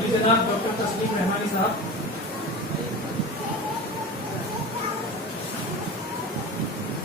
अली जनाब डॉक्टर तस्लीम रहमानी साहब,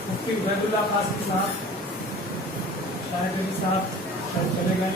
मुफ्ती उबैदुल्लाह कासिम साहब, शाहिद अली साहब शायद चले गए,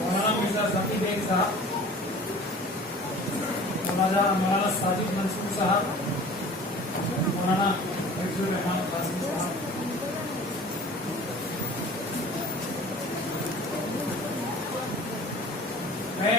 मौलाना मिर्जा जकी बेग साहब, मौलाना साजिद मंसूर साहब, मौलाना फैजुर रहमान कासिम साहब, मैं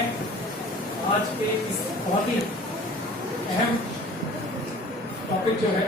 आज के इस बहुत ही अहम टॉपिक जो है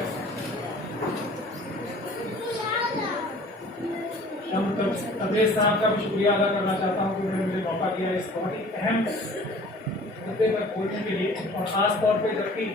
तबरेज साहब का भी शुक्रिया अदा करना चाहता हूँ कि उन्होंने मुझे मौका दिया इस बहुत ही अहम मुद्दे पर बोलने के लिए, और ख़ास तौर पे जबकि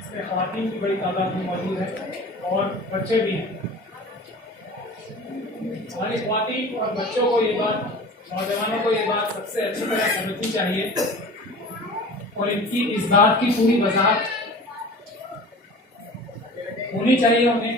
इसमें ख़वातीन की बड़ी तादाद में मौजूद है और बच्चे भी हैं। हमारी ख़वातीन और बच्चों को ये बात, नौजवानों को ये बात सबसे अच्छी तरह समझनी चाहिए और इनकी इस बात की पूरी वजाहत होनी चाहिए उन्हें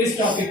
इस टॉपिक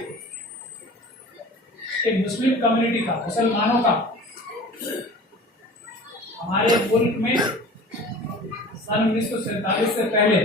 एक मुस्लिम कम्युनिटी का, मुसलमानों का हमारे मुल्क में सन 1947 से पहले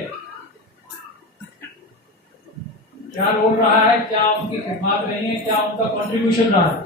क्या रोल रहा है, क्या उनकी खिदमत रही है, क्या उनका कंट्रीब्यूशन रहा है।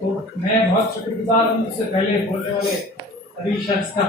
तो मैं बहुत शुक्रगुजार हूँ उससे पहले बोलने वाले सभी शख्स का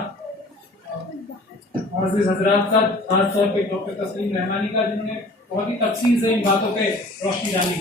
और हजरात का, खासतौर पे डॉक्टर तस्लीम रहमानी का, जिन्होंने बहुत ही तफसील से इन बातों पे रोशनी डाली।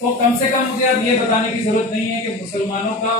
तो कम से कम मुझे अब ये बताने की जरूरत नहीं है कि मुसलमानों का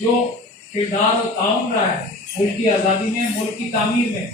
जो किरदार और ताउन रहा है मुल्क की आज़ादी में, मुल्क की तामीर में,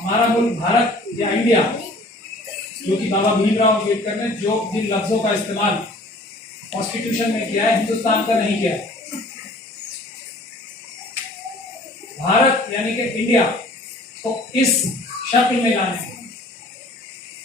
हमारा मुल्क भारत या इंडिया, जो कि बाबा भीमराव अम्बेडकर ने जो जिन लफ्जों का इस्तेमाल कॉन्स्टिट्यूशन में किया है, हिंदुस्तान का नहीं किया है। भारत यानी कि इंडिया को इस शक्ल में लाने,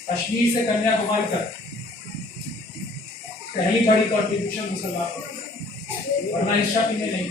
कश्मीर से कन्याकुमारी तक पहली बड़ी कॉन्ट्रीब्यूशन मुसलमानों, वरना इस शक्ल में नहीं,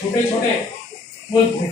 छोटे छोटे मुल्क थे।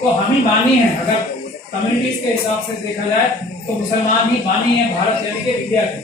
तो हम ही बानी हैं, अगर कम्युनिटीज के हिसाब से देखा जाए तो मुसलमान ही बानी है भारत यानी कि इंडिया के,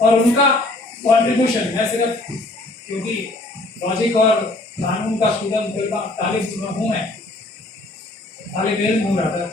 और उनका कंट्रीब्यूशन, मैं सिर्फ क्योंकि लॉजिक और कानून का स्टूडेंट तालिब हूँ, मैं तालिब इल्म हूँ, रहा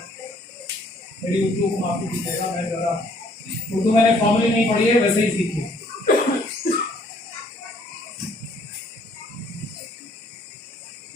मेरी उर्दू को माफी दीजिएगा, मैं जरा उर्दू मैंने फॉर्मली नहीं पढ़ी है, वैसे ही सीखी है।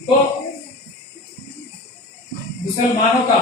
तो मुसलमानों का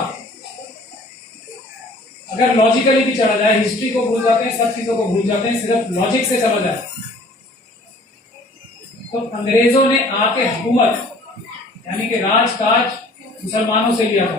अगर लॉजिकली भी चला जाए, हिस्ट्री को भूल जाते हैं, सब चीजों को भूल जाते हैं, सिर्फ लॉजिक से चला जाए, तो अंग्रेजों ने आके हुकूमत यानी कि राजकाज मुसलमानों से लिया था,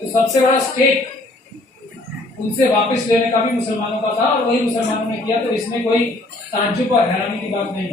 तो सबसे बड़ा स्टेक उनसे वापस लेने का भी मुसलमानों का था और वही मुसलमानों ने किया। तो इसमें कोई ताज्जुब और हैरानी की बात नहीं।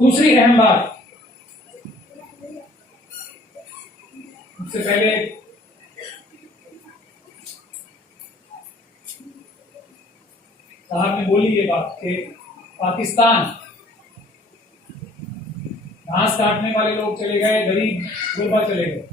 दूसरी अहम बात, उससे पहले साहब ने बोली ये बात कि पाकिस्तान, घास काटने वाले लोग चले गए, गरीब गुरबा चले गए।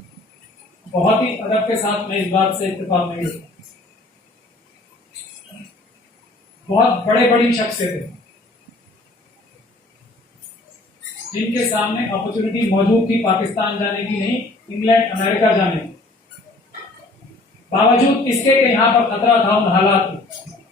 बहुत ही अदब के साथ मैं इस बात से इत्तेफाक नहीं होता। बहुत बड़े बड़ी शख्सियत थे जिनके सामने अपॉर्चुनिटी मौजूद थी पाकिस्तान जाने की, नहीं इंग्लैंड अमेरिका जाने की, बावजूद इसके कि यहाँ पर खतरा था उन हालात में,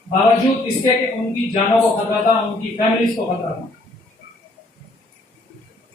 बावजूद इसके कि उनकी जानों को खतरा था, उनकी फैमिलीज को खतरा था,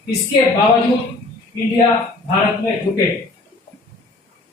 इसके बावजूद इंडिया भारत में रुके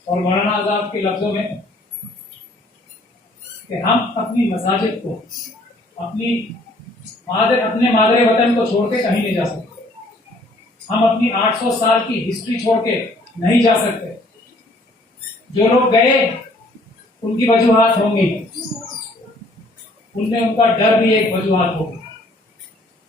और मौलाना आजाद के लफ्जों में कि हम अपनी मसाजिद को, अपने मादरे वतन को छोड़ के कहीं नहीं जा सकते, हम अपनी 800 साल की हिस्ट्री छोड़ के नहीं जा सकते। जो लोग गए उनकी वजूहात होंगी, उनमें उनका डर भी एक वजूहात होगी,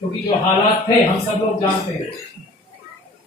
क्योंकि जो हालात थे हम सब लोग जानते हैं,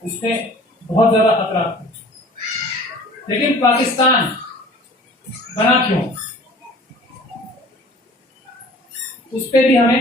उसमें बहुत ज्यादा खतरा था। लेकिन पाकिस्तान बना क्यों, उस पर भी हमें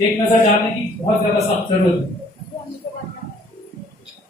एक नजर डालने की बहुत ज्यादा सख्त जरूरत है।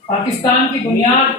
पाकिस्तान की बुनियाद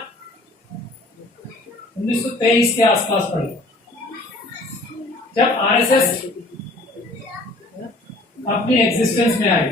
1923 के आसपास पड़ी, जब आरएसएस अपनी एग्जिस्टेंस में आई।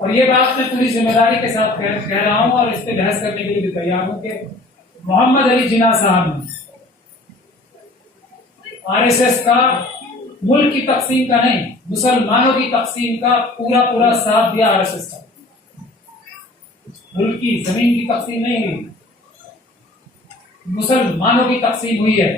और ये बात मैं पूरी जिम्मेदारी के साथ कह रहा हूं और इस पे बहस करने के लिए भी तैयार हूं कि मोहम्मद अली जिन्ना साहब ने आरएसएस का मुल्क की तकसीम का नहीं, मुसलमानों की तकसीम का पूरा साथ दिया। आरएसएस का मुल्क की जमीन की तकसीम नहीं हुई, मुसलमानों की तकसीम हुई है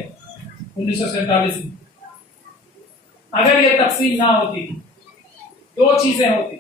1947 में। अगर ये तकसीम ना होती, दो चीजें होती।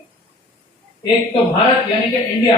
एक तो भारत यानी कि इंडिया,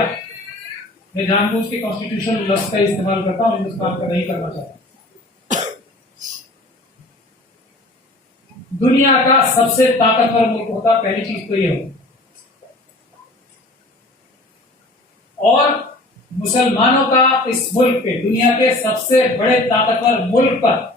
मैं जानबूझ के कॉन्स्टिट्यूशनल लफ्ज का इस्तेमाल करता हूं, हिंदुस्तान का नहीं करना चाहता। दुनिया का सबसे ताकतवर मुल्क होता, पहली चीज तो ये हो। और मुसलमानों का इस मुल्क पे, दुनिया के सबसे बड़े ताकतवर मुल्क पर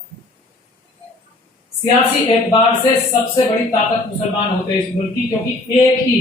सियासी एतबार से सबसे बड़ी ताकत मुसलमान होते हैं इस मुल्क की, क्योंकि एक ही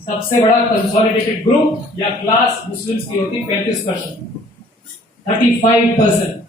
सबसे बड़ा कंसोलिडेटेड ग्रुप या क्लास मुस्लिम्स की होती 35%, 35%।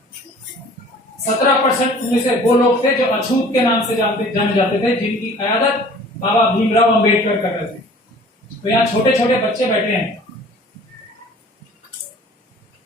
17% उनमें से वो लोग थे जो अछूत के नाम से जाने जाते थे, जिनकी क़यादत बाबा भीमराव अंबेडकर कर रहे थे। तो यहाँ छोटे छोटे बच्चे बैठे हैं,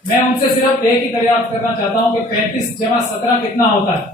मैं उनसे सिर्फ एक ही दरियाफ्त करना चाहता हूं कि 35 जमा 17 कितना होता है।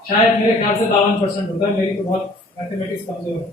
शायद मेरे ख्याल से 52% होता है, मेरी तो बहुत मैथमेटिक्स कमजोर है।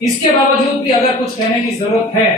इसके बावजूद भी अगर कुछ कहने की जरूरत है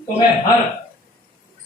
तो मैं हर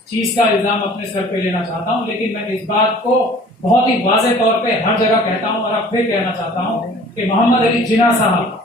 चीज का इल्जाम अपने सर पे लेना चाहता हूं, लेकिन मैं इस बात को बहुत ही वाज़ेह तौर पे हर जगह कहता हूं और अब फिर कहना चाहता हूं कि मोहम्मद अली जिन्ना साहब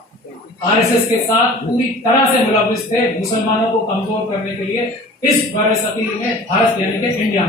आरएसएस के साथ पूरी तरह से मुलविस थे मुसलमानों को कमजोर करने के लिए इस बरसगीर में, भारत यानी कि इंडिया,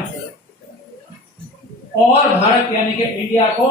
और भारत यानी कि इंडिया को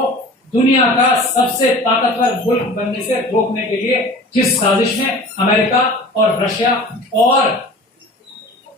दुनिया का सबसे ताकतवर मुल्क बनने से रोकने के लिए जिस साजिश में अमेरिका और रशिया और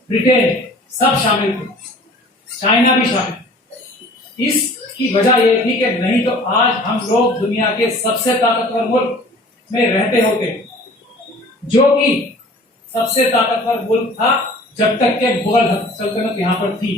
ब्रिटेन सब शामिल थे, चाइना भी शामिल। इसकी वजह यह थी कि नहीं तो आज हम लोग दुनिया के सबसे ताकतवर मुल्क में रहते होते, जो कि सबसे ताकतवर मुल्क था जब तक के मुगल सल्तनत यहां पर थी।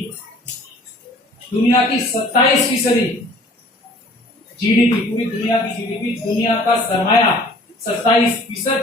दुनिया की 27% जीडीपी, पूरी दुनिया की जीडीपी, दुनिया का सरमाया 27%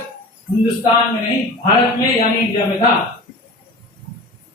हिंदुस्तान में नहीं, भारत में यानी इंडिया में था,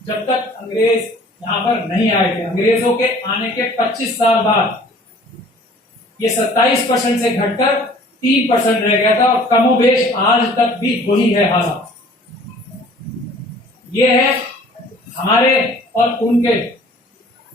जब तक अंग्रेज यहां पर नहीं आए थे। अंग्रेजों के आने के 25 साल बाद ये 27% से घटकर 3% रह गया था और कमोबेश आज तक भी वही है हालत। ये है हमारे और उनके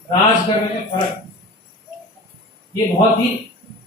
राज करने में फर्क। ये बहुत ही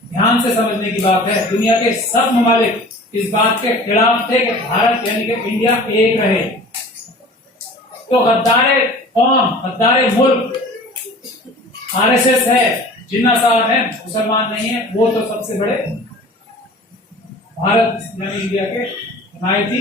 ध्यान से समझने की बात है। दुनिया के सब ममालिक इस बात के खिलाफ थे कि भारत यानी कि इंडिया एक रहे। तो गद्दारे कौम, गद्दारे मुल्क आरएसएस है, जिन्ना साहब है, मुसलमान नहीं है, वो तो सबसे बड़े भारत यानी इंडिया के हिमायती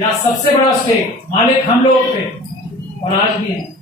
या सबसे बड़ा स्टेट मालिक हम लोग थे और आज भी हैं।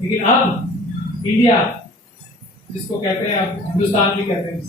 लेकिन अब इंडिया, जिसको कहते हैं, अब हिंदुस्तान भी कहते हैं,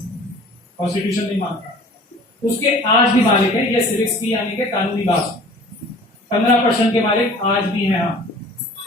कॉन्स्टिट्यूशन नहीं मानता, उसके आज भी मालिक है ये सिविक्स की यानी कि कानूनी बात। 15% के मालिक आज भी हैं हम।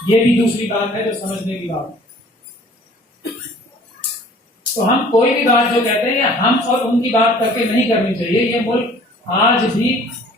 ये भी दूसरी बात है जो समझने की बात है। तो हम कोई भी बात जो कहते हैं हम और उनकी बात करके नहीं करनी चाहिए। ये मुल्क आज भी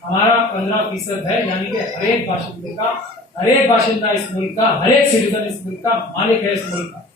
हमारा 15% है, यानी कि हर एक बाशिंदा इस मुल्क का, हर एक सिटीजन इस मुल्क का मालिक है इस मुल्क का।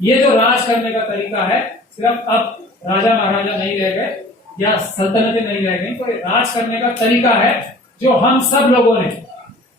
ये जो राज करने का तरीका है, सिर्फ अब राजा महाराजा नहीं रह गए या सल्तनतें नहीं रह गई, तो राज करने का तरीका है जो हम सब लोगों ने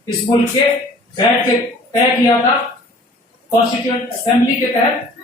इस मुल्क के बैठ के तय किया था कॉन्स्टिट्यूएंट असेंबली के तहत।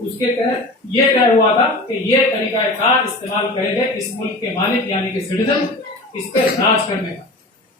उसके तहत ये तय हुआ था कि ये तरीका कार इस्तेमाल करेंगे इस मुल्क के मालिक यानी कि सिटीजन इस पे राज करने का।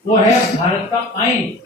वो है भारत का आईन,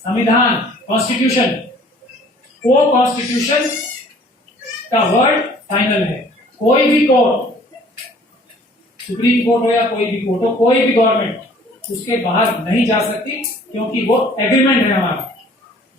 संविधान, कॉन्स्टिट्यूशन। वो कॉन्स्टिट्यूशन का वर्ड फाइनल है। कोई भी कोर्ट, सुप्रीम कोर्ट हो या कोई भी कोर्ट हो, कोई भी गवर्नमेंट उसके बाहर नहीं जा सकती, क्योंकि वो एग्रीमेंट है हमारा,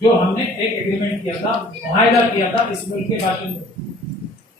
जो हमने एक एग्रीमेंट किया था, मुआहदा किया था इस मुल्क के बाशिंदों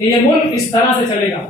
कि ये मुल्क इस तरह से चलेगा।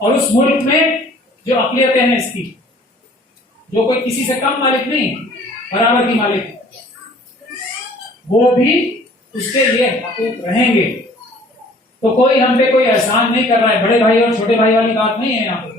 और उस मुल्क में जो अक़लियतें हैं इसकी, जो कोई किसी से कम मालिक नहीं, बराबर की मालिक, वो भी उसके ये हकूक रहेंगे। तो कोई हम पे कोई एहसान नहीं कर रहा है, बड़े भाई और छोटे भाई वाली बात नहीं है यहाँ पे,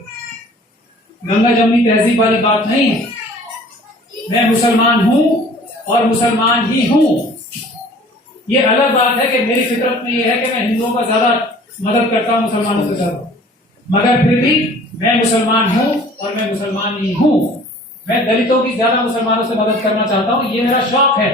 गंगा जमनी तहजीब वाली बात नहीं है। मैं मुसलमान हूं और मुसलमान ही हूं। ये अलग बात है कि मेरी फितरत में ये है कि मैं हिंदुओं का ज्यादा मदद करता हूं मुसलमानों से ज्यादा, मगर फिर भी मैं मुसलमान हूं और मैं मुसलमान ही हूं। मैं दलितों की ज्यादा मुसलमानों से मदद करना चाहता हूं, ये मेरा शौक है,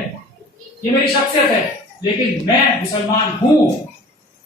ये मेरी शख्सियत है, लेकिन मैं मुसलमान हूं।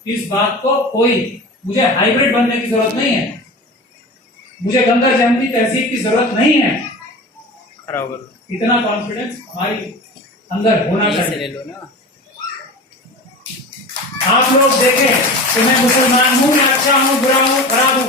इस बात को कोई मुझे हाइब्रिड बनने की जरूरत नहीं है, मुझे गंगा जमनी तहजीब की जरूरत नहीं है। इतना कॉन्फिडेंस हमारी अंदर होना चाहिए। आप लोग देखें कि मैं मुसलमान हूं, मैं अच्छा हूं, बुरा हूं, खराब हूं,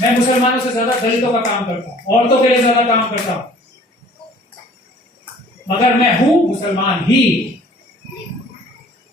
मैं मुसलमानों से ज्यादा दलितों का काम करता हूं, औरतों के लिए ज्यादा काम करता हूं, मगर मैं हूं मुसलमान ही।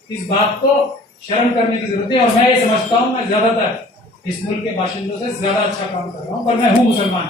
इस बात को शर्म करने की जरूरत है। और मैं ये समझता हूं मैं ज्यादातर इस मुल्क के बाशिंदों से ज्यादा अच्छा काम कर रहा हूं, पर मैं हूं मुसलमान।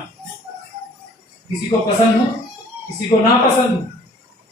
किसी को पसंद हूं, किसी को नापसंद हूं,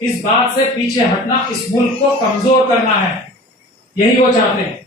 इस बात से पीछे हटना इस मुल्क को कमजोर करना है, यही वो चाहते हैं,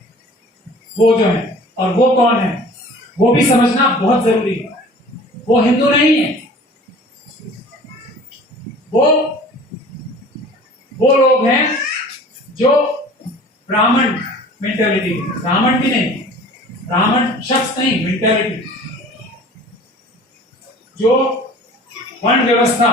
वो जो है। और वो कौन है वो भी समझना बहुत जरूरी है। वो हिंदू नहीं है, वो लोग हैं जो ब्राह्मण मेंटेलिटी, ब्राह्मण भी नहीं, ब्राह्मण शख्स नहीं, मेंटेलिटी, जो वर्ण व्यवस्था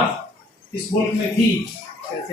इस मुल्क में थी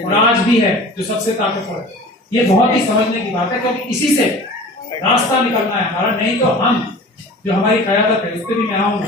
और आज भी है, जो सबसे ताकतवर है। ये बहुत ही समझने की बात है, क्योंकि इसी से रास्ता निकलना है हमारा। नहीं तो हम जो हमारी क़यादत है उस पर भी मैं आऊंगा,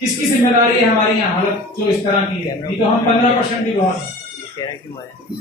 किसकी जिम्मेदारी है हमारी यहाँ हालत जो इस तरह की है। नहीं तो हम 15% भी बहुत है।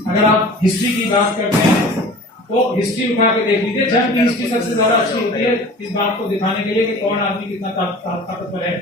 अगर आप हिस्ट्री की बात करते हैं तो हिस्ट्री उठा के देख लीजिए, जंग की हिस्ट्री सबसे ज्यादा अच्छी होती है इस बात को दिखाने के लिए कि कौन आदमी कितना ताकतवर है।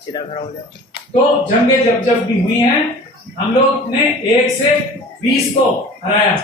सीधा खड़ा हो जाए। तो जंगें जब भी हुई हैं, हम लोग ने 1 से 20 को हराया।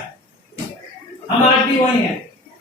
हम आज भी वही हैं।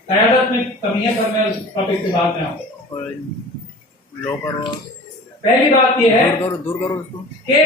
क़यादत में कमी है, पर मैं उस टॉपिक के बाद में आऊँ। पहली बात यह है दूर करो उसको कि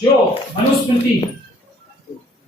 जो मनुस्मृति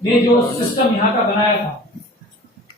ने जो सिस्टम यहाँ का बनाया था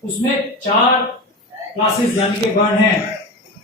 उसमें 4 क्लासेस यानी के वर्ण हैं,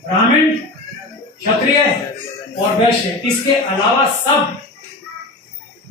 ब्राह्मण, क्षत्रिय और वैश्य। इसके अलावा सब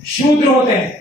शूद्र होते हैं।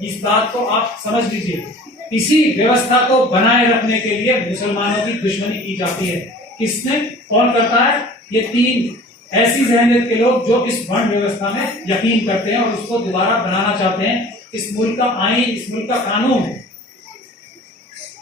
इस बात को आप समझ लीजिए। इसी व्यवस्था को बनाए रखने के लिए मुसलमानों की दुश्मनी की जाती है। किसने, कौन करता है? ये 3 ऐसी जहनियत के लोग जो इस वर्ण व्यवस्था में यकीन करते हैं और उसको दोबारा बनाना चाहते हैं। इस मुल्क का आईन, इस मुल्क का कानून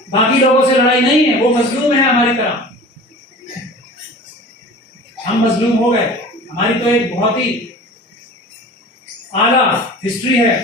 बाकी लोगों से लड़ाई नहीं है, वो मजलूम है हमारी तरह। हम मजलूम हो गए। हमारी तो एक बहुत ही आला हिस्ट्री है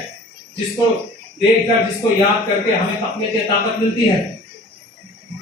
जिसको देखकर, जिसको याद करके हमें अपने की ताकत मिलती है।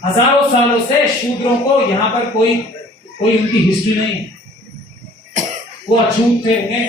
हजारों सालों से शूद्रों को यहाँ पर कोई उनकी हिस्ट्री नहीं है। वो अछूत थे, उन्हें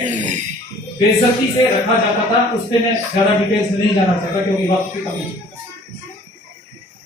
बेइज्जती से रखा जाता था। उस पर मैं ज्यादा डिटेल्स में नहीं जाना चाहता क्योंकि वक्त की कमी है।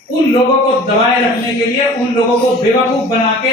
उन लोगों को दबाए रखने के लिए, उन लोगों को बेवकूफ बना के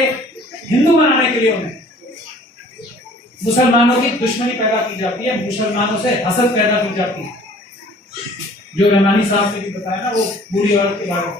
हिंदू बनाने के लिए उन्हें मुसलमानों की दुश्मनी पैदा की जाती है, मुसलमानों से हसद पैदा की जाती है। जो रहमानी साहब ने भी बताया ना, वो बुरी औरत के बारे में,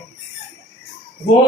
वो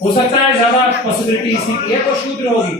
हो सकता है ज्यादा पॉसिबिलिटी इसी की है, वो शूद्र होगी,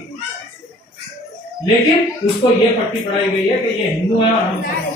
लेकिन उसको ये पट्टी पढ़ाई गई है कि ये हिंदू है और हम मुसलमान।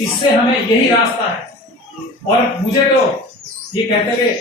इससे हमें यही रास्ता है। और मुझे तो ये कहते हुए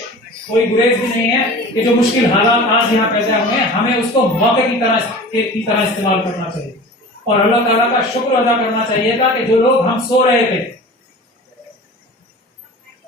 कोई गुरेज भी नहीं है कि जो मुश्किल हालात आज यहाँ पैदा हुए हैं, हमें उसको मौके की तरह इस्तेमाल करना चाहिए और अल्लाह ताला का शुक्र अदा करना चाहिए था कि जो लोग हम सो रहे थे।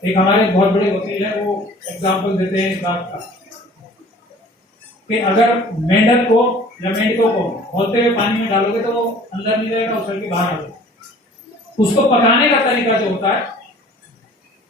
एक हमारे बहुत बड़े वकील है, वो एग्जाम्पल देते हैं इस बात का कि अगर मेंढक को या मेंढकों को खोलते हुए पानी में डालोगे तो वो अंदर नहीं रहेगा, उछल के बाहर आ जाएगा। उसको पकाने का तरीका जो होता है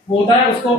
वो होता है, उसको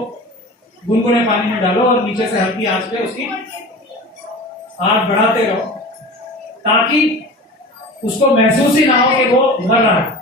गुनगुने पानी में डालो और नीचे से हल्की आंच पे उसकी आग बढ़ाते रहो ताकि उसको महसूस ही ना हो कि वो मर रहा है।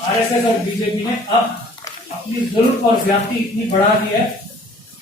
आरएसएस और बीजेपी ने अब अपनी जुल्म और ज्यादती इतनी बढ़ा दी है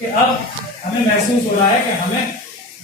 कि अब हमें महसूस हो रहा है कि हमें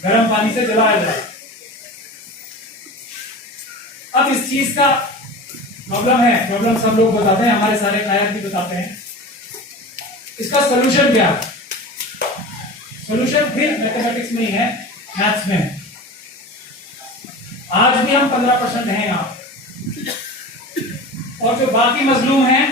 गर्म पानी से जलाया जाए। अब इस चीज का प्रॉब्लम सब लोग बताते हैं, हमारे सारे नायक भी बताते हैं। इसका सोल्यूशन क्या है? सोल्यूशन फिर मैथमेटिक्स में ही है, मैथ्स में है। आज भी हम 15% हैं यहाँ, और जो बाकी मजलूम हैं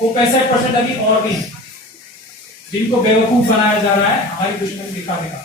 वो 65% अभी और भी हैं, जिनको बेवकूफ बनाया जा रहा है हमारी दुश्मनी दिखा दिखा।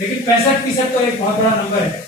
लेकिन 65% तो एक बहुत बड़ा नंबर है।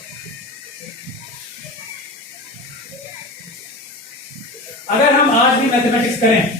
अगर हम आज भी मैथमेटिक्स करें,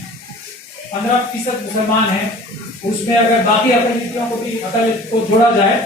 15% मुसलमान हैं, उसमें अगर बाकी अकलियतों को भी अकलियत को जोड़ा जाए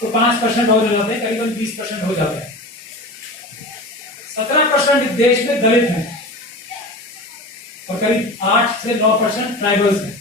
तो 5% और हो जाते हैं, करीबन 20% हो जाते हैं। 17% इस देश में दलित हैं और करीब 8 से 9% ट्राइबल्स हैं।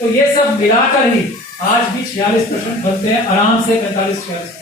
तो ये सब मिलाकर ही आज भी 46% बनते हैं, आराम से 45-46।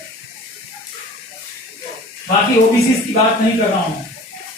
बाकी ओबीसी की बात नहीं कर रहा हूं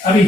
अभी।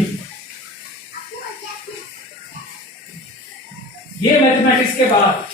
ये मैथमेटिक्स के बाद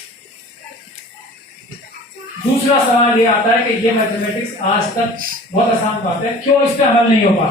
दूसरा सवाल ये आता है कि ये मैथमेटिक्स आज तक बहुत आसान बात है, क्यों इस पे अमल नहीं हो पा?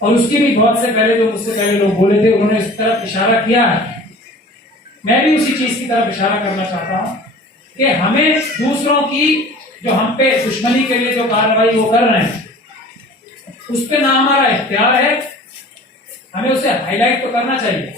और उसकी भी बहुत से पहले जो मुझसे पहले लोग बोले थे उन्होंने इस तरफ इशारा किया है। मैं भी उसी चीज की तरफ इशारा करना चाहता हूं कि हमें दूसरों की जो हम पे दुश्मनी के लिए जो कार्रवाई वो कर रहे हैं उस पे ना हमारा इख्तियार है, हमें उसे हाईलाइट तो करना चाहिए,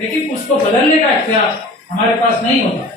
लेकिन उसको बदलने का इख्तियार हमारे पास नहीं होता।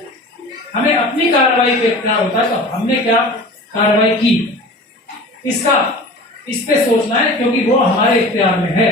हमें अपनी कार्रवाई पे इख्तियार होता है, तो हमने क्या कार्रवाई की इस पे सोचना है, क्योंकि वो हमारे इख्तियार में है।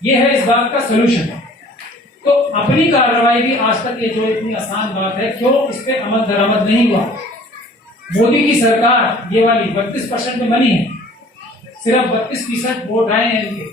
ये है इस बात का सोल्यूशन। तो अपनी कार्रवाई भी आज तक ये जो इतनी आसान बात है, क्यों इस पे अमल दरामद नहीं हुआ? मोदी की सरकार ये वाली 32% में बनी है, सिर्फ 32% वोट आए हैं इनके,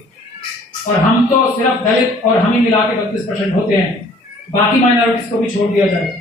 और हम तो सिर्फ दलित और हम ही मिला के 32% होते हैं, बाकी माइनॉरिटीज को भी छोड़ दिया जाए।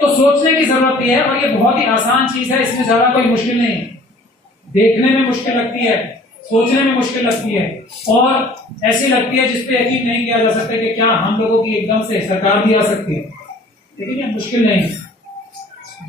तो सोचने की जरूरत है, और ये बहुत ही आसान चीज है, इसमें ज्यादा कोई मुश्किल नहीं है। देखने में मुश्किल लगती है, सोचने में मुश्किल लगती है, और ऐसी लगती है जिसपे यकीन नहीं किया जा सकता कि क्या हम लोगों की एकदम से सरकार भी आ सकती है, लेकिन ये मुश्किल नहीं है।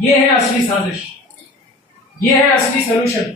ये है असली साजिश, ये है असली सोल्यूशन।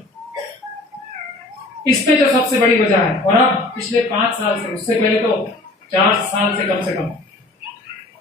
इसमें जो सबसे बड़ी वजह है, और अब पिछले 5 साल से, उससे पहले तो 4 साल से कम,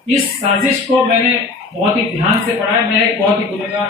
इस साजिश को मैंने बहुत ही ध्यान से पढ़ा है। मैं एक बहुत ही गुनहगार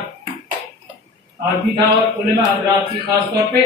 आदमी था, और उलेमा हजरात की खासतौर पे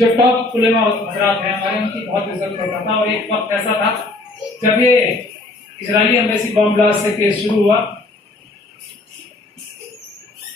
जो टॉप उलेमा हजरात हैं हमारे, उनकी बहुत इज्जत करता था। और एक वक्त ऐसा था जब ये इजरायली एम्बेसी बॉम्ब ब्लास्ट से केस शुरू हुआ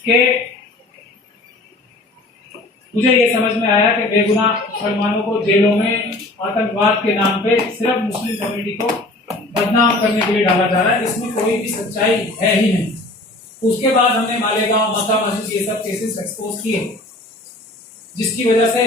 कि मुझे ये समझ में आया कि बेगुनाह मुसलमानों को जेलों में आतंकवाद के नाम पे सिर्फ मुस्लिम कम्युनिटी को बदनाम करने के लिए डाला जा रहा है, इसमें कोई भी सच्चाई है ही नहीं। उसके बाद हमने मालेगांव, मक्का मस्जिद, ये सब केसेस एक्सपोज किए, जिसकी वजह से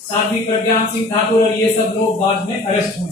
साध्वी प्रज्ञान सिंह ठाकुर और ये सब लोग बाद में अरेस्ट हुए।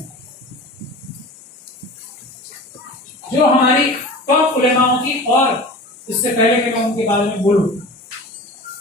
जो हमारी टॉप उलेमाओं की, और इससे पहले कि मैं उनके बारे में बोलूं,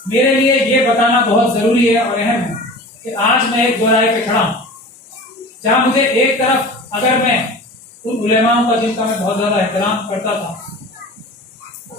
मेरे लिए ये बताना बहुत जरूरी है और अहम है कि आज मैं एक दोराहे पे खड़ा हूं, जहां मुझे एक तरफ अगर मैं उन उलेमाओं का जिनका मैं बहुत ज्यादा एहतराम करता था,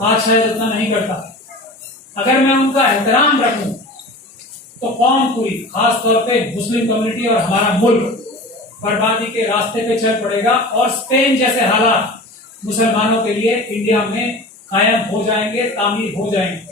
आज शायद उतना नहीं करता, अगर मैं उनका एहतराम रखूं तो कौम पूरी, खास तौर पे मुस्लिम कम्युनिटी और हमारा मुल्क बर्बादी के रास्ते पे चल पड़ेगा, और स्पेन जैसे हालात मुसलमानों के लिए इंडिया में कायम हो जाएंगे, तामीर हो जाएंगे।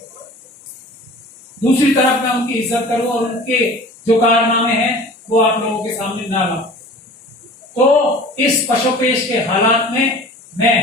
दूसरी तरफ मैं उनकी इज्जत करूं और उनके जो कारनामे हैं वो आप लोगों के सामने ना लाऊं, तो इस पशोपेश के हालात में मैं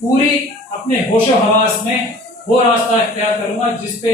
पूरी अपने होशो हवास में वो रास्ता इख्तियार करूंगा जिसपे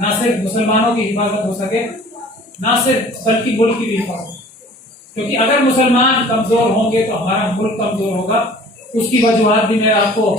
ना सिर्फ मुसलमानों की हिफाजत हो सके, ना सिर्फ बल्कि मुल्क की भी हिफाजत, क्योंकि अगर मुसलमान कमजोर होंगे तो हमारा मुल्क कमजोर होगा। उसकी वजूहात भी मैं आपको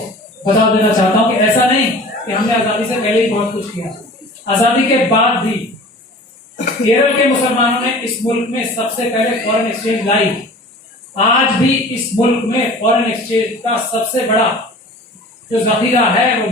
बता देना चाहता हूं कि ऐसा नहीं कि हमने आजादी से पहले ही बहुत कुछ किया, आजादी के बाद भी केरल के मुसलमानों ने इस मुल्क में सबसे पहले फॉरेन एक्सचेंज लाई। आज भी इस मुल्क में फॉरेन एक्सचेंज का सबसे बड़ा जो जखीरा है वो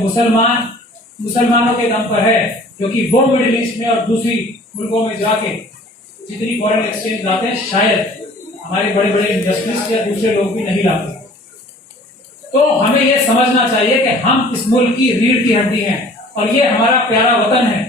मुसलमानों के दम पर है, क्योंकि वो मिडिल ईस्ट में और दूसरी मुल्कों में जाके जितनी फॉरेन एक्सचेंज लाते हैं, शायद हमारे बड़े बड़े इंडस्ट्रीज या दूसरे लोग भी नहीं लाते। तो हमें यह समझना चाहिए कि हम इस मुल्क की रीढ़ की हड्डी हैं और ये हमारा प्यारा वतन है,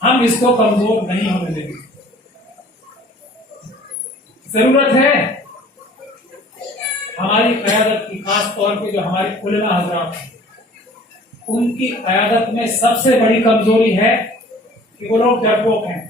हम इसको कमजोर नहीं होने देंगे। जरूरत है हमारी क़यादत की, खास तौर पे जो हमारे उलमा हजरात हैं, उनकी क़यादत में सबसे बड़ी कमजोरी है कि वो लोग डरपोक हैं।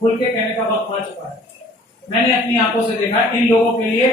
खुल के कहने का वक्त आ चुका है। मैंने अपनी आंखों से देखा, इन लोगों के लिए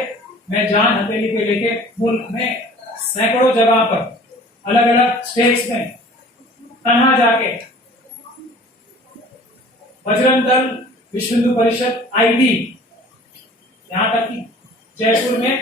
मैं जान हथेली पे लेके मुल्क में सैकड़ों जगह पर अलग अलग स्टेट्स में तन्हा जाके बजरंग दल, विश्व हिंदू परिषद, आईबी, यहां तक कि जयपुर में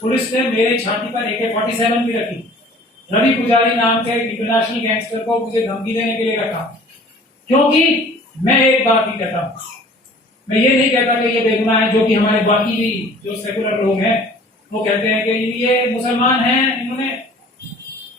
पुलिस ने मेरे छाती पर AK-47 भी रखी। रवि पुजारी नाम के इंटरनेशनल गैंगस्टर को मुझे धमकी देने के लिए रखा, क्योंकि मैं एक बात ही कहता हूं, मैं ये नहीं कहता कि ये बेगुनाह है, जो कि हमारे बाकी भी जो सेकुलर लोग हैं वो कहते हैं कि ये मुसलमान हैं, इन्होंने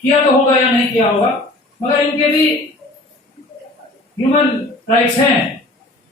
किया तो होगा या नहीं किया होगा, मगर इनके भी ह्यूमन राइट्स हैं।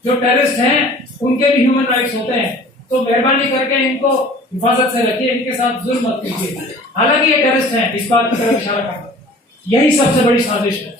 जो टेररिस्ट हैं उनके भी ह्यूमन राइट्स होते हैं, तो मेहरबानी करके इनको हिफाजत से रखिए, इनके साथ जुल्म मत कीजिए। हालांकि ये टेररिस्ट हैं, इस बात की तरफ इशारा करना, यही सबसे बड़ी साजिश है।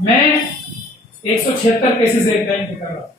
मैं 176 केसेस एक टाइम पे कर रहा हूं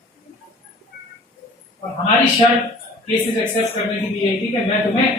और हमारी शर्त केसेस एक्सेप्ट करने की भी यही थी कि मैं तुम्हें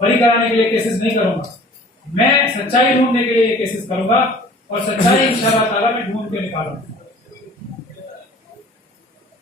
बरी कराने के लिए केसेस नहीं करूंगा, मैं सच्चाई ढूंढने के लिए ये केसेस करूंगा और सच्चाई इंशाअल्लाह ताला मैं ढूंढ के निकालूंगा।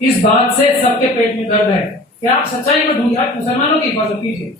इस बात से सबके पेट में दर्द है कि आप सच्चाई को ढूंढिए, आप मुसलमानों की हिफाजत कीजिए,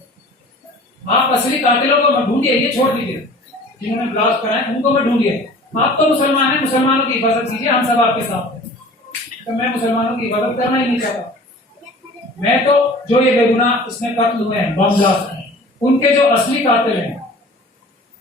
आप असली कातिलों को मत ढूंढिए, ये छोड़ दीजिए, जिन्होंने ब्लास्ट कराए उनको मत ढूंढिए। आप तो मुसलमान हैं, मुसलमानों की हिफाजत कीजिए, हम सब आपके साथ हैं। तो मैं मुसलमानों की हिफाजत करना ही नहीं चाहता। मैं तो जो ये बेगुनाह इसमें कत्ल हुए हैं, बम ब्लास्ट में, उनके जो असली कातिल हैं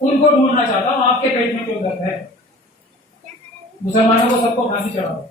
उनको ढूंढना चाहता हूं। आपके पेट में क्यों दर्द है? मुसलमानों को सबको फांसी चढ़ाओ,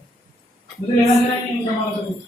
मुझे लेना देना नहीं मुसलमानों से कुछ।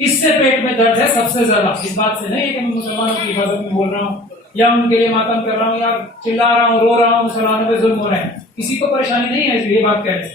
इससे पेट में दर्द है सबसे ज्यादा, इस बात से नहीं है कि मैं मुसलमानों की हिफाजत में बोल रहा हूँ या उनके लिए मातम कर रहा हूँ या चिल्ला रहा हूँ, रो रहा हूँ, मुसलमानों पे जुल्म हो रहे हैं। किसी को परेशानी नहीं है ये बात कहने से,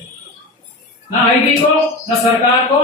ना आईबी को, ना सरकार को,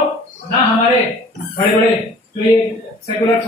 ना हमारे बड़े बड़े जो ये सेकुलर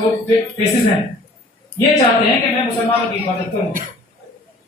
फेसेस हैं, ये चाहते हैं कि मैं मुसलमानों की हिफाजत करूं।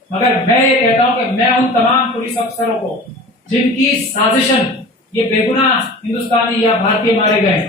मगर मैं ये कहता हूं कि मैं उन तमाम पुलिस अफसरों को जिनकी साजिशन ये बेगुनाह हिंदुस्तानी या भारतीय मारे गए,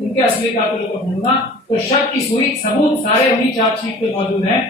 उनके असली कातिलों को ढूंढना, तो शक की सुई सबूत सारे उन्हीं चार्जशीट पे मौजूद हैं।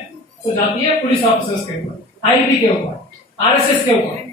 तो जाती है पुलिस ऑफिसर्स के ऊपर, आईबी के ऊपर, आरएसएस के ऊपर।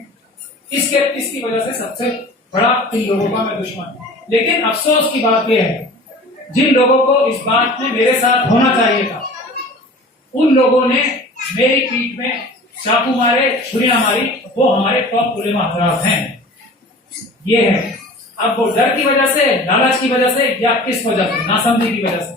इसकी वजह से सबसे बड़ा इन लोगों का मैं दुश्मन हूं। लेकिन अफसोस की बात यह है, जिन लोगों को इस बात में मेरे साथ होना चाहिए था, उन लोगों ने मेरी पीठ में चाकू मारे, छुरियां मारी, वो हमारे टॉप उलेमा हजरात हैं। ये है, अब वो डर की वजह से, लालच की वजह से या किस वजह से, नासमझी की वजह से,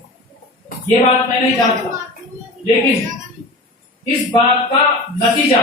ये बात मैं नहीं जानता, लेकिन इस बात का नतीजा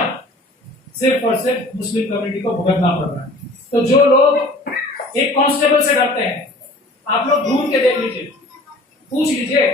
सिर्फ और सिर्फ मुस्लिम कम्युनिटी को भुगतना पड़ रहा है। तो जो लोग एक कांस्टेबल से डरते हैं, आप लोग ढूंढ के देख लीजिए, पूछ लीजिए,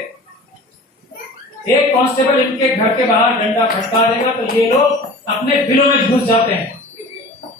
एक कांस्टेबल इनके घर के बाहर डंडा फटका देगा तो ये लोग अपने दिलों में घुस जाते हैं।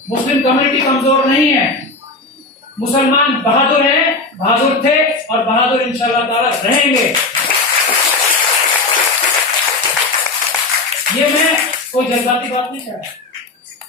मुस्लिम कम्युनिटी कमजोर नहीं है, मुसलमान बहादुर हैं, बहादुर थे और बहादुर इंशाअल्लाह ताला रहेंगे। ये मैं कोई जज्बाती बात नहीं कर रहा,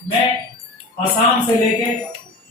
मैं आसाम से लेके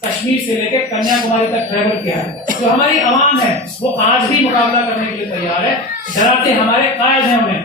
कश्मीर से लेके कन्याकुमारी तक ट्रैवल किया है। जो हमारी आवाम है वो आज भी मुकाबला करने के लिए तैयार है। डराते हमारे कायद हैं उन्हें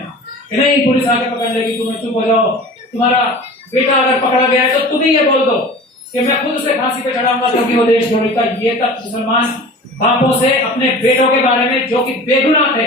कि नहीं पुलिस आके पकड़ लेगी, तुम्हें चुप हो जाओ, तुम्हारा बेटा अगर पकड़ा गया है तो तुम ही ये बोल दो कि मैं खुद उसे फांसी पे चढ़ाऊंगा क्योंकि वो देशद्रोही था। ये तक मुसलमान बापों से अपने बेटों के बारे में जो कि बेगुनाह थे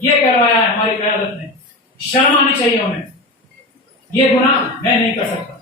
ये करवाया है हमारी क़यादत ने। शर्म आनी चाहिए उन्हें, ये गुनाह मैं नहीं कर सकता।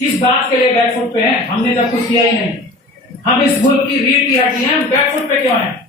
किस बात के लिए बैकफुट पे हैं? हमने जब कुछ किया ही नहीं। हम इस मुल्क की रीढ़ की हड्डी हैं, बैकफुट पे क्यों हैं?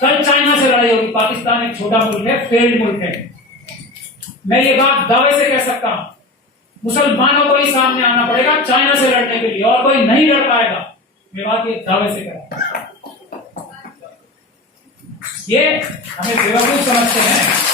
कल चाइना से लड़ाई होगी, पाकिस्तान एक छोटा मुल्क है, फेल्ड मुल्क है। मैं ये बात दावे से कह सकता हूं, मुसलमानों को ही सामने आना पड़ेगा चाइना से लड़ने के लिए, और कोई नहीं लड़ पाएगा। मैं बात ये दावे से कह, ये हमें बेवकूफ समझते हैं,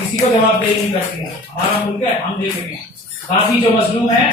किसी को जवाब दे नहीं करती है। हमारा मुल्क है, हम देखेंगे। बाकी जो मजलूम है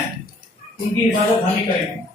उनकी हिफाजत हम ही करेंगे।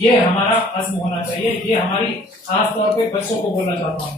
ये हमारा अज़्म होना चाहिए। ये हमारी खास तौर पे बच्चों को बोलना चाहता हूँ,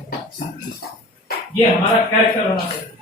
ये हमारा कैरेक्टर होना चाहिए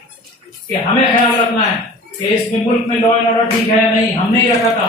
कि हमें ख्याल रखना है कि इसमें मुल्क में लॉ एंड ऑर्डर ठीक है या नहीं। हमने ही रखा था।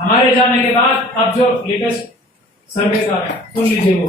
हमारे जाने के बाद अब जो लेटेस्ट सर्वे आ रहा है सुन लीजिए, वो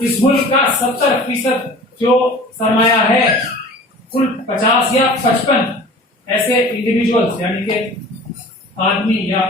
इस मुल्क का 70% जो सरमाया है, कुल 50 या 55 ऐसे इंडिविजुअल्स यानी कि आदमी या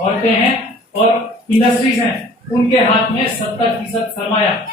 औरतें हैं और इंडस्ट्रीज हैं, उनके हाथ में 70% सरमाया।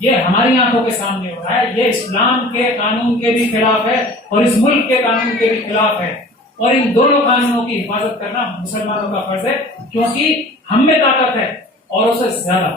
ये हमारी आंखों के सामने हो रहा है। ये इस्लाम के कानून के भी खिलाफ है और इस मुल्क के कानून के भी खिलाफ है। और इन दोनों कानूनों की हिफाजत करना मुसलमानों का फर्ज है, क्योंकि हम में ताकत है औरों से ज्यादा।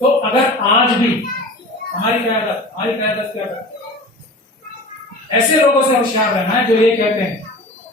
तो अगर आज भी हमारी क़यादत क्या करती है, ऐसे लोगों से होशियार रहना है जो ये कहते हैं,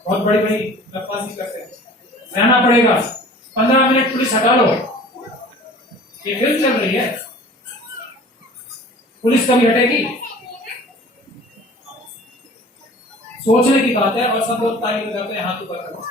बहुत बड़ी बड़ी लफाजी करते हैं, रहना पड़ेगा 15 मिनट पुलिस हटा लो। ये फिल्म चल रही है, पुलिस कभी हटेगी? सोचने की बात है। और सब लोग ताली बजाते हैं, हाथ ऊपर करो।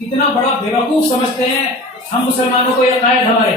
कितना बड़ा बेवकूफ समझते हैं हम मुसलमानों को, ये कायद हमारे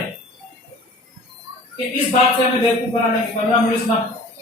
कि इस बात से हमें बेवकूफ बनाने की 15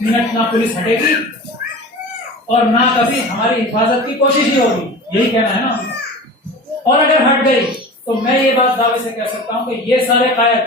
मिनट ना पुलिस हटेगी और ना कभी हमारी हिफाजत की कोशिश ही होगी। यही कहना है ना। और अगर हट गई तो मैं ये बात दावे से कह सकता हूं कि ये सारे कायद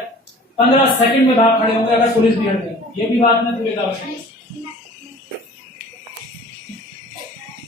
15 सेकंड में भाग खड़े होंगे अगर पुलिस भी हट गई। ये भी बात मैं पूरे दावे से,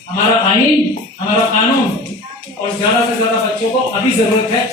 हमारा आईन, हमारा कानून और ज्यादा से ज्यादा बच्चों को अभी जरूरत है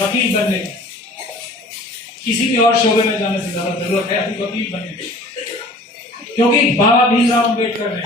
वकील बनने की। किसी भी और शोबे में जाने से ज्यादा जरूरत है अभी वकील बनने की, क्योंकि बाबा भीमराव अम्बेडकर ने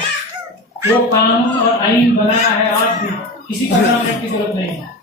जो कानून और आईन बनाया है, आज भी किसी 15 मिनट की जरूरत नहीं है।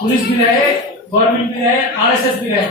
पुलिस भी रहे, गवर्नमेंट भी रहे, आरएसएस भी रहे,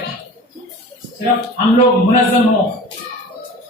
सिर्फ हम लोग मुनज़्ज़म हो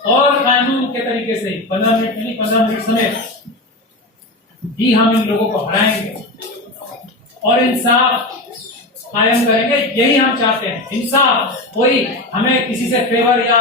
और कानून के तरीके से 15 मिनट नहीं, 15 मिनट समेत ही हम इन लोगों को हराएंगे और इंसाफ कायम करेंगे। यही हम चाहते हैं, इंसाफ। कोई हमें किसी से फेवर या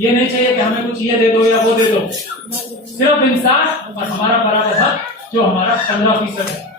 ये नहीं चाहिए कि हमें कुछ ये दे दो या वो दे दो, सिर्फ इंसाफ और हमारा बराबर हक जो हमारा 15% है।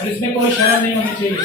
और इसमें कोई शर्म नहीं होनी चाहिए।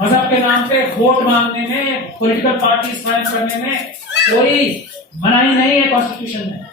मजहब के नाम पे वोट मांगने में, पॉलिटिकल पार्टी कायम करने में कोई मनाही नहीं है कॉन्स्टिट्यूशन में।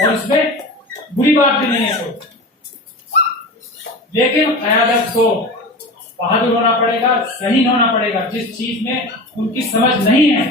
और इसमें बुरी बात भी नहीं है कोई, लेकिन क़यादत को बहादुर होना पड़ेगा, सही होना पड़ेगा। जिस चीज में उनकी समझ नहीं है,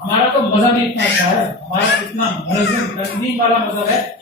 हमारा तो मजहब ही इतना अच्छा है, हमारा इतना तंजीम वाला मजहब है,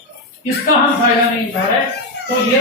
इसका हम फायदा नहीं उठा रहे, तो ये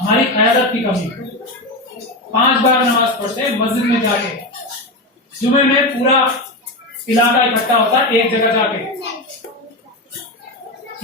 हमारी क़यादत की कमी है। 5 बार नमाज पढ़ते हैं मस्जिद में जाके, जुमे में पूरा इलाका इकट्ठा होता है एक जगह जाके,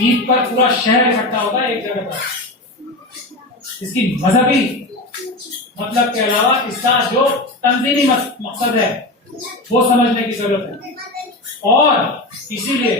ईद पर पूरा शहर इकट्ठा होता है एक जगह पर। इसकी मजहबी मतलब के अलावा इसका जो तंजीमी मकसद है वो समझने की जरूरत है। और इसीलिए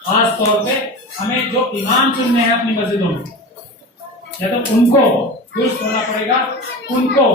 खास तौर पे हमें जो इमाम चुनने हैं अपनी मस्जिदों में, या तो उनको दुरुस्त होना पड़ेगा, उनको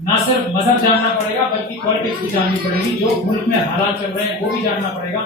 ना सिर्फ मजहब जानना पड़ेगा बल्कि पॉलिटिक्स भी जाननी पड़ेगी, जो मुल्क में हालात चल रहे हैं वो भी जानना पड़ेगा।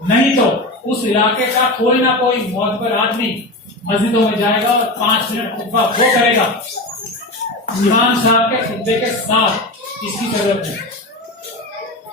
नहीं तो उस इलाके का कोई ना कोई मोहतबर आदमी मस्जिदों में जाएगा और 5 मिनट खुतबा वो करेगा इमाम साहब के खुतबे के साथ। इसकी जरूरत है।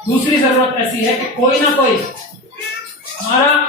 दूसरी जरूरत ऐसी है कि कोई ना कोई हमारा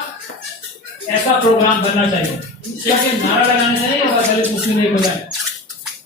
ऐसा प्रोग्राम बनना चाहिए, क्योंकि नारा लगाने से नहीं होगा दलित मुस्लिम एक हो जाए।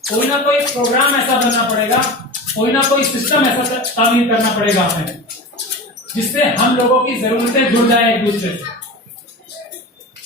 कोई ना कोई प्रोग्राम ऐसा बनना पड़ेगा, कोई ना कोई सिस्टम ऐसा तामीर करना पड़ेगा हमें, जिससे हम लोगों की जरूरतें जुड़ जाए एक दूसरे से।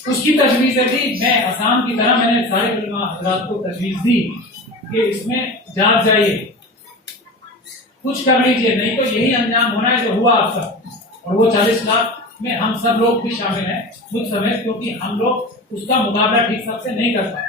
उसकी तजवीज़ें भी मैं आसाम की तरह मैंने सारे उलमा हज़रात को तजवीज़ दी कि इसमें जाग जाइए, कुछ कर लीजिए, नहीं तो यही अंजाम होना है जो हुआ आपका। और वो 40 लाख में हम सब लोग भी शामिल हैं मुझ समेत, क्योंकि हम लोग उसका मुकाबला ठीक से नहीं कर पाए।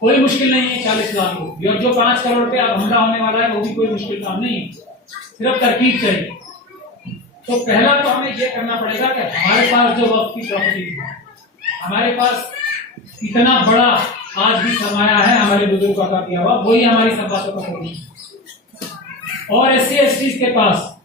कोई मुश्किल नहीं है 40 लाख लोग, और जो 5 करोड़ पे अब हमला होने वाला है वो भी कोई मुश्किल काम नहीं है, सिर्फ तरकीब चाहिए। तो पहला तो हमें ये करना पड़ेगा कि हमारे पास जो वक्त की प्रॉपर्टी है, हमारे पास इतना बड़ा आज भी सरमाया है हमारे बुजुर्गों का किया हुआ, वही हमारी सब बातों का सोल्यूशन। और SC/ST के पास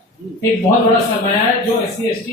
एक बहुत बड़ा सरमाया है जो SC/ST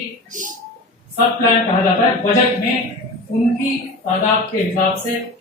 सब प्लान कहा जाता है। बजट में उनकी तादाद के हिसाब से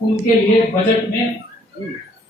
उनके लिए बजट में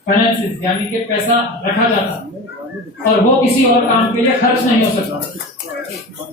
फाइनेंसिस यानी कि पैसा रखा जाता है और वो किसी और काम के लिए खर्च नहीं हो सकता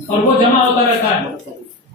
और वो जमा होता रहता है।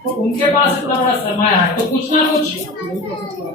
तो उनके पास इतना बड़ा सरमाया है, तो कुछ ना कुछ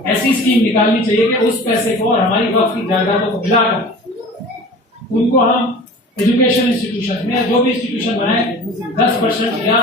ऐसी स्कीम निकालनी चाहिए कि उस पैसे को और हमारी वक्त की जायदादों को मिलाकर उनको हम एजुकेशन इंस्टीट्यूशन में जो भी इंस्टीट्यूशन बनाए 10% या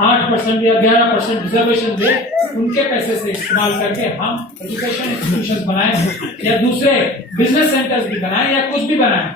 8% या 11% रिजर्वेशन दे, उनके पैसे से इस्तेमाल करके हम एजुकेशन इंस्टीट्यूशन बनाए या दूसरे बिजनेस सेंटर्स भी बनाए या कुछ भी बनाए।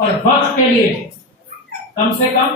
और वक्त के लिए कम से कम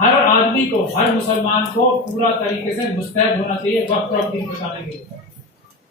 हर आदमी को, हर मुसलमान को पूरा तरीके से मुस्तैद होना चाहिए वक्त और दिन बचाने के लिए।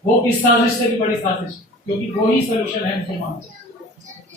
वो इस साजिश से भी बड़ी साजिश, क्योंकि वो ही सोल्यूशन है मुसलमान।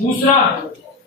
दूसरा,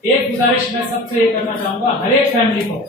एक गुजारिश मैं सबसे ये करना चाहूंगा, हर एक फैमिली को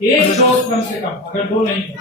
एक दोस्त कम से कम, अगर दो नहीं तो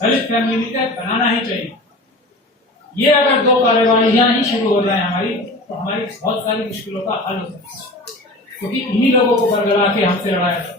दलित फैमिली मीटर बनाना ही चाहिए। ये अगर दो कार्यवाहियां ही शुरू हो जाए हमारी, तो हमारी बहुत सारी मुश्किलों का हल हो सकता है, क्योंकि इन्हीं लोगों को बरगला के हमसे लड़ाया जाए।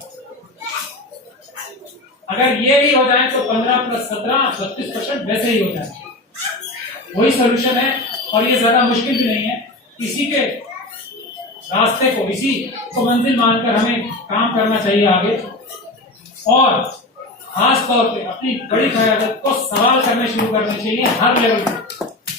अगर ये ही हो जाए तो 15 + 17 32% वैसे ही हो जाए, वही सोल्यूशन है। और ये ज्यादा मुश्किल भी नहीं है, इसी के रास्ते को, इसी को मंजिल मानकर हमें काम करना चाहिए आगे। और खास तौर पे अपनी बड़ी क़यादत को सवाल करने शुरू करने चाहिए हर लेवल पे,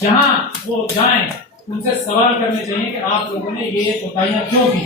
जहां वो जाएं उनसे सवाल करने चाहिए कि आप लोगों ने ये कोताहियां क्यों की,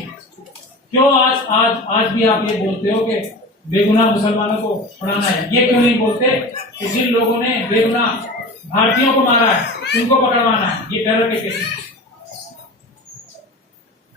क्यों आज भी आप ये बोलते हो कि बेगुनाह मुसलमानों को छुड़ाना है। ये क्यों नहीं बोलते कि जिन लोगों ने बेगुनाह भारतीयों को मारा है उनको पकड़वाना है, ये टेरर के केस।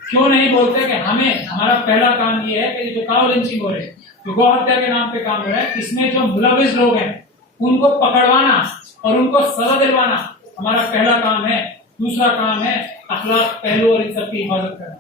क्यों नहीं बोलते कि हमारा पहला काम ये है कि जो काउ लिंचिंग हो रही है, जो गौ हत्या के नाम पे काम हो रहा है, इसमें जो मुलविस लोग हैं उनको पकड़वाना और उनको सजा दिलवाना हमारा पहला काम है। दूसरा काम है अखलाक, पहलू और इन सब की हिफाजत करना।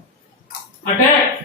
अटैक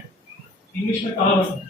इंग्लिश में कहावत है,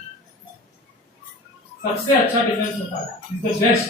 सबसे अच्छा डिफेंस होता है, is the best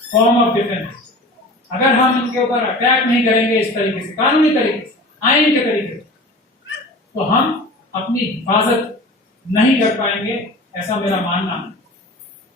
form of defence. अगर हम इनके ऊपर अटैक नहीं करेंगे इस तरीके से, कानूनी तरीके से, आइन के तरीके से, तो हम अपनी हिफाजत नहीं कर पाएंगे, ऐसा मेरा मानना है।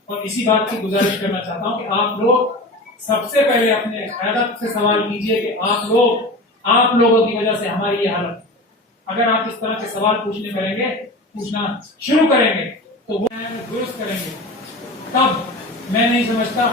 और इसी बात की गुजारिश करना चाहता हूं कि आप लोग सबसे पहले अपने क़यादत से सवाल कीजिए कि आप लोगों की वजह से हमारी ये हालत। अगर आप इस तरह के सवाल पूछना शुरू करेंगे तो वो दुरुस्त करेंगे, तब मैं नहीं समझता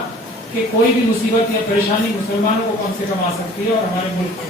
कि कोई भी मुसीबत या परेशानी मुसलमानों को कम से कम आ सकती है और हमारे मुल्क को।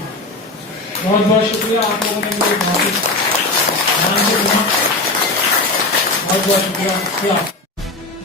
बहुत बहुत शुक्रिया आप लोगों ने मुझे ध्यान से सुना, बहुत बहुत शुक्रिया।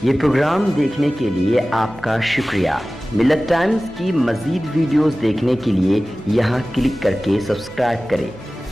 ये प्रोग्राम देखने के लिए आपका शुक्रिया। मिल्लत टाइम्स की मज़ीद वीडियोस देखने के लिए यहाँ क्लिक करके सब्सक्राइब करें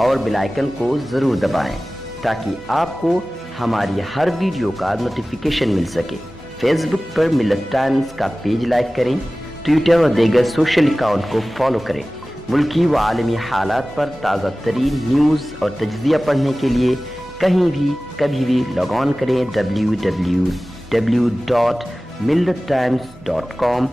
और बेल आइकन को ज़रूर दबाएं ताकि आपको हमारी हर वीडियो का नोटिफिकेशन मिल सके। फेसबुक पर मिल्लत टाइम्स का पेज लाइक करें, ट्विटर और दीगर सोशल अकाउंट को फॉलो करें। मुल्की व आलमी हालात पर ताज़ा तरीन न्यूज़ और तज्ज़िया पढ़ने के लिए कहीं भी कभी भी लॉग ऑन करें www.millattimes.com।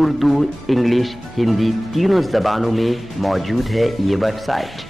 उर्दू, इंग्लिश, हिंदी तीनों ज़बानों में मौजूद है ये वेबसाइट।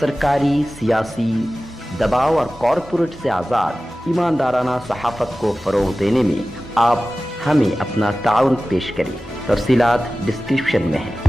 सरकारी, सियासी दबाव और कॉरपोरेट से आज़ाद ईमानदाराना सहाफ़त को फ़रोग़ देने में आप हमें अपना ताउन पेश करें। तफ़सीलात डिस्क्रिप्शन में है।